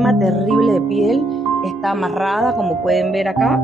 problema terrible de piel, está amarrada, como pueden ver acá.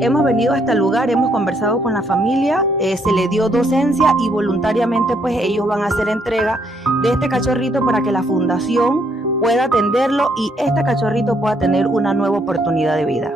Hemos venido a este lugar, hemos conversado con la familia, se le dio docencia y voluntariamente pues ellos van a hacer entrega de este cachorrito para que la fundación pueda atenderlo y este cachorrito pueda tener una nueva oportunidad de vida.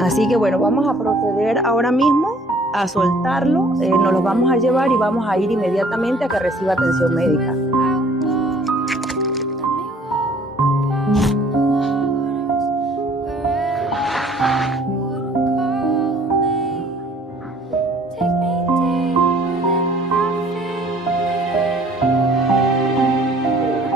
Así que bueno, vamos a proceder ahora mismo a soltarlo, nos lo vamos a llevar y vamos a ir inmediatamente a que reciba atención médica.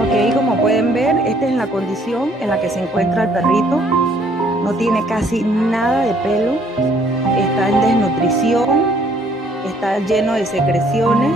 Ok, como pueden ver, esta es la condición en la que se encuentra el perrito. No tiene casi nada de pelo, está en desnutrición, está lleno de secreciones.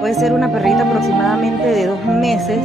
Puede ser una perrita aproximadamente de 2 meses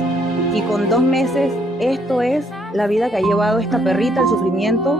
y con 2 meses esto es la vida que ha llevado esta perrita, el sufrimiento.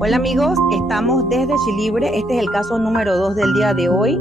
Hola amigos, estamos desde Chilibre, este es el caso número 2 del día de hoy.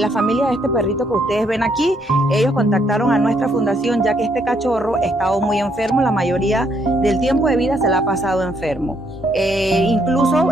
La familia de este perrito que ustedes ven aquí, ellos contactaron a nuestra fundación ya que este cachorro estaba muy enfermo, la mayoría del tiempo de vida se la ha pasado enfermo. Incluso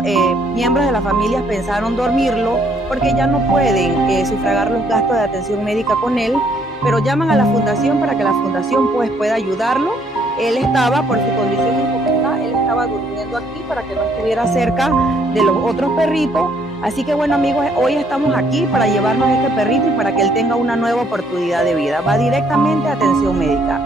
miembros de la familia pensaron dormirlo porque ya no pueden sufragar los gastos de atención médica con él, pero llaman a la fundación para que la fundación pues pueda ayudarlo. Él estaba, por su condición incompleta, él estaba durmiendo aquí para que no estuviera cerca de los otros perritos. Así que bueno amigos, hoy estamos aquí para llevarnos a este perrito y para que él tenga una nueva oportunidad de vida. Va directamente a atención médica.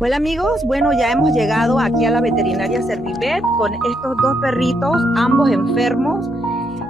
Hola amigos, bueno ya hemos llegado aquí a la veterinaria Servivet con estos 2 perritos, ambos enfermos.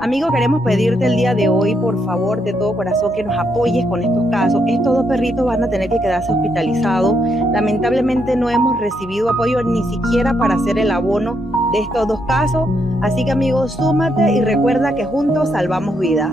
Amigos, queremos pedirte el día de hoy, por favor, de todo corazón, que nos apoyes con estos casos. Estos 2 perritos van a tener que quedarse hospitalizados. Lamentablemente no hemos recibido apoyo ni siquiera para hacer el abono de estos 2 casos. Así que amigos, súmate y recuerda que juntos salvamos vidas.